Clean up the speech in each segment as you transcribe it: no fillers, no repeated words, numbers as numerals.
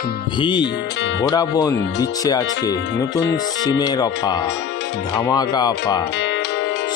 V Vodafone দিচ্ছে আজকে নতুন সিমের অফার, ধামাকা অফার।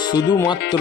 শুধুমাত্র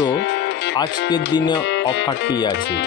আজকের দিনে অফারটি আছে।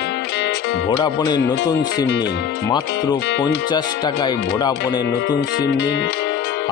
ভোডাফোনের নতুন সিম নিন, মাত্র 50 টাকায় ভোডাফোনের নতুন সিম নিন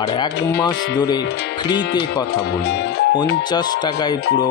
আর 1 মাস ধরে ফ্রিতে কথা বলুন। 50 টাকায় পুরো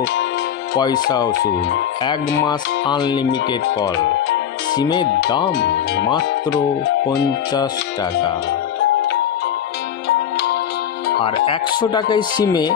পয়সা ওসুল, 1 মাস আনলিমিটেড কল। সিমের দাম মাত্র 50 টাকা। আর 100 টাকায় সিমে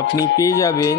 আপনি পেয়ে যাবেন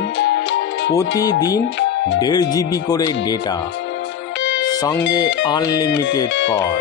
প্রতিদিন 1.5 জিবি করে ডেটা, সঙ্গে আনলিমিটেড কল।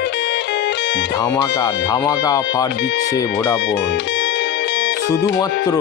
ধামাকা অফার দিচ্ছে ভোডাফোন। শুধুমাত্র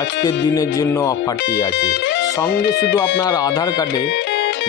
আজকের দিনের জন্য অফারটি আছে। সঙ্গে শুধু আপনার আধার কার্ডে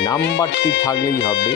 নাম্বারটি থাকলেই হবে।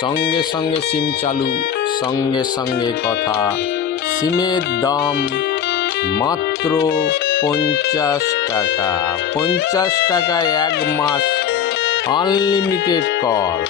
সঙ্গে সঙ্গে সিম চালু, সঙ্গে সঙ্গে কথা। সিমের দাম মাত্র 50 টাকা। 50 টাকায় 1 মাস আনলিমিটেড কল।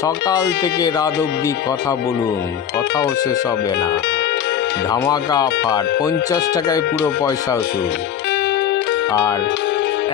সকাল থেকে রাত অবধি কথা বলুন, কথাও শেষ হবে না। ধামাকা অফার, 50 টাকায় পুরো পয়সা ওসুল। আর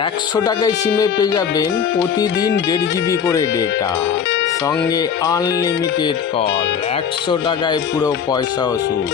100 টাকায় সিমে পেয়ে যাবেন প্রতিদিন 1.5 জিবি করে ডেটা, সঙ্গে আনলিমিটেড কল। 100 টাকায় পুরো পয়সা ওসুল।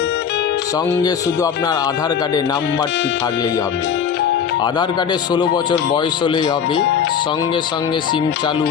সঙ্গে শুধু আপনার আধার কার্ডে নাম্বারটি থাকলেই হবে। আধার কার্ডে 16 বছর বয়স হলেই হবে। সঙ্গে সঙ্গে সিম চালু,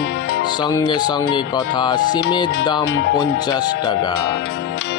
সঙ্গে সঙ্গে কথা। সিমের দাম 50 টাকা।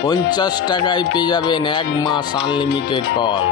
50 টাকায় পেয়ে যাবেন 1 মাস আনলিমিটেড কল।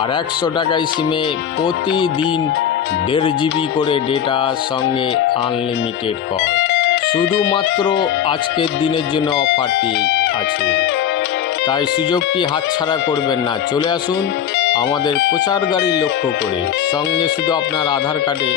আর 100 টাকায় সিমে প্রতিদিন 1.5 জিবি করে ডেটা, সঙ্গে আনলিমিটেড কল। শুধুমাত্র আজকের দিনের জন্য অফারটি আছে, তাই সুযোগটি হাতছাড়া করবেন না। চলে আসুন আমাদের প্রচার গাড়ি লক্ষ্য করে। সঙ্গে শুধু আপনার আধার কার্ডে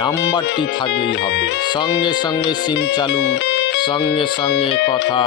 নাম্বারটি থাকলেই হবে। সঙ্গে সঙ্গে সিম চালু, সঙ্গে সঙ্গে কথা।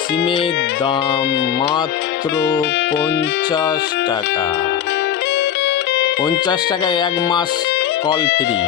সিমের দাম মাত্র 50 টাকা। 50 টাকায় 1 মাস কল ফ্রি।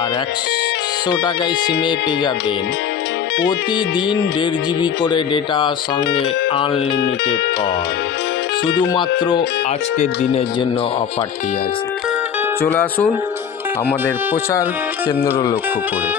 আর 100 টাকায় সিমে পেয়ে যাবেন প্রতিদিন 1.5 জিবি করে ডেটা, সঙ্গে আনলিমিটেড কল। শুধুমাত্র আজকের দিনের জন্য অফারটি আছে। চলে আসুন আমাদের প্রচার কেন্দ্র লক্ষ্য করে।